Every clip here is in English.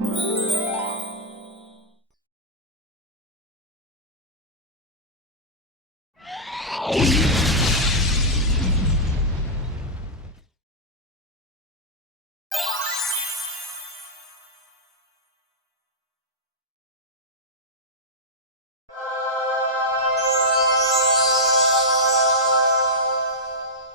Hi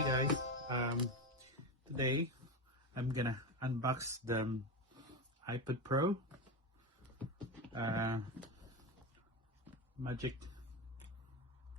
guys, today I'm gonna unbox the Ipadpro Magic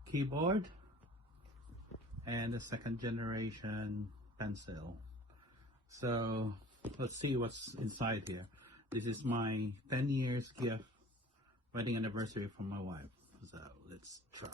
keyboard and the second generation pencil. So let's see what's inside here. This is my 10 years gift wedding anniversary from my wife. So let's try.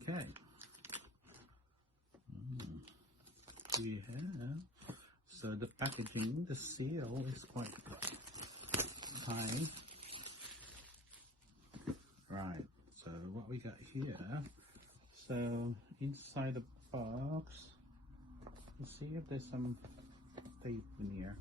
Okay. We have, so the packaging, the seal is quite high. Right, so what we got here, so inside the box, let's see if there's some tape in here.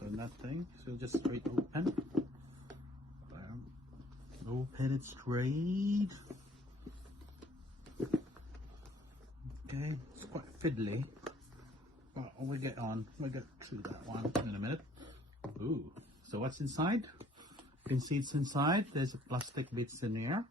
So nothing, so just straight open. Open it straight. Okay, it's quite fiddly. But we'll get through that one in a minute. Ooh, so what's inside? You can see it's inside. There's a plastic bits in there.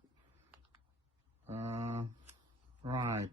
Right.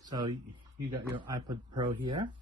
So you got your Ipadpro here.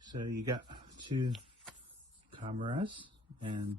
So you got two cameras and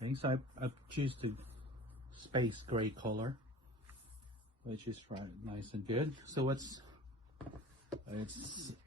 things. So I choose the space gray color, which is right, nice and good. So it's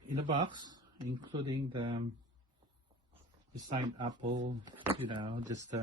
in the box, including the signed Apple, you know, just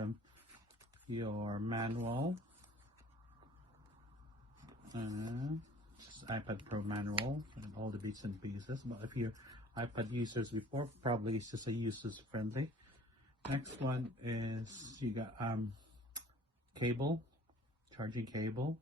your manual, just Ipadpro manual and all the bits and pieces. But if you're iPad users before, probably it's just a users friendly. Next one is you got cable, charging cable.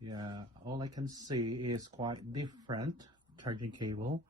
Yeah, all I can see is quite different charging cable.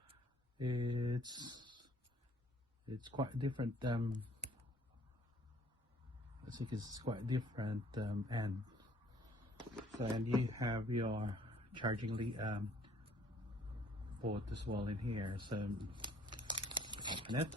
It's quite different. I think it's quite different end. So and you have your charging port as well in here. So open it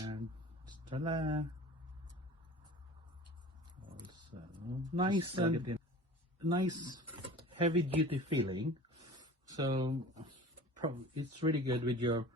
and ta-da! Also nice and nice heavy duty feeling. So it's really good with your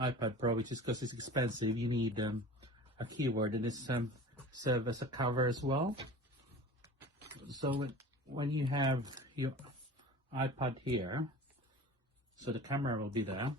Ipadpro, which is because it's expensive. You need a keyboard, and it's serve as a cover as well. So when you have your iPad here, so the camera will be there,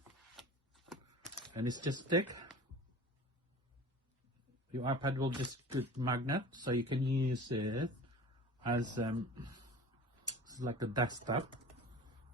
and it's just stick. Your iPad will just good magnet, so you can use it as it's like the desktop,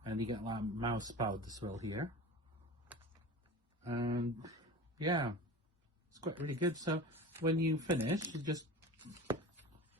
and you get like a mouse pad as well here. And yeah, it's quite really good. So when you finish, you just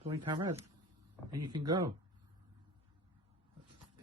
go and cover it, and you can go.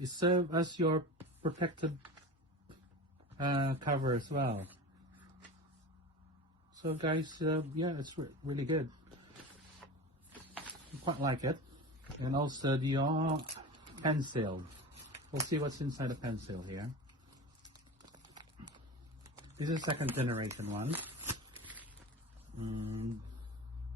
It serves as your protected cover as well. So guys, yeah, it's really good. I quite like it. And also your pencil. We'll see what's inside the pencil here. This is second generation one.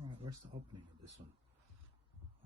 Alright, where's the opening of this one?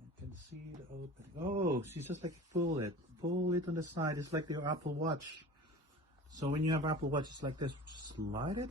I can see the opening. Oh, she's just like pull it on the side. It's like your Apple Watch. So when you have Apple Watch, it's like this. Just slide it,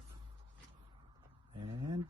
and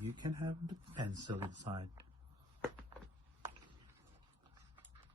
you can have the pencil inside.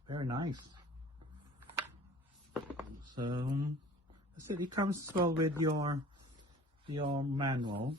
Very nice. So that's it. It comes as well with your manual.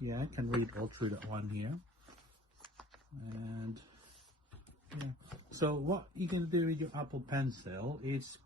Yeah, I can read all through that one here. And yeah. So what you can do with your Apple Pencil is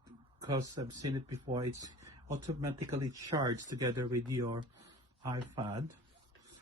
because I've seen it before. It's automatically charged together with your iPad.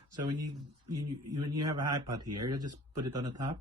So when you have an iPad here, you just put it on the top,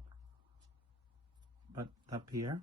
but up here,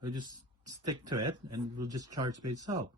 you just stick to it, and it will just charge by itself.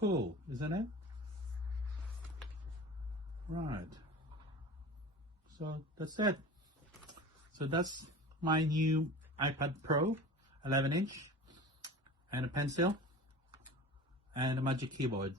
Cool, isn't it? Right. So that's it. So that's my new iPad Pro 11-inch, and a pencil and a Magic Keyboard.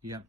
Yep.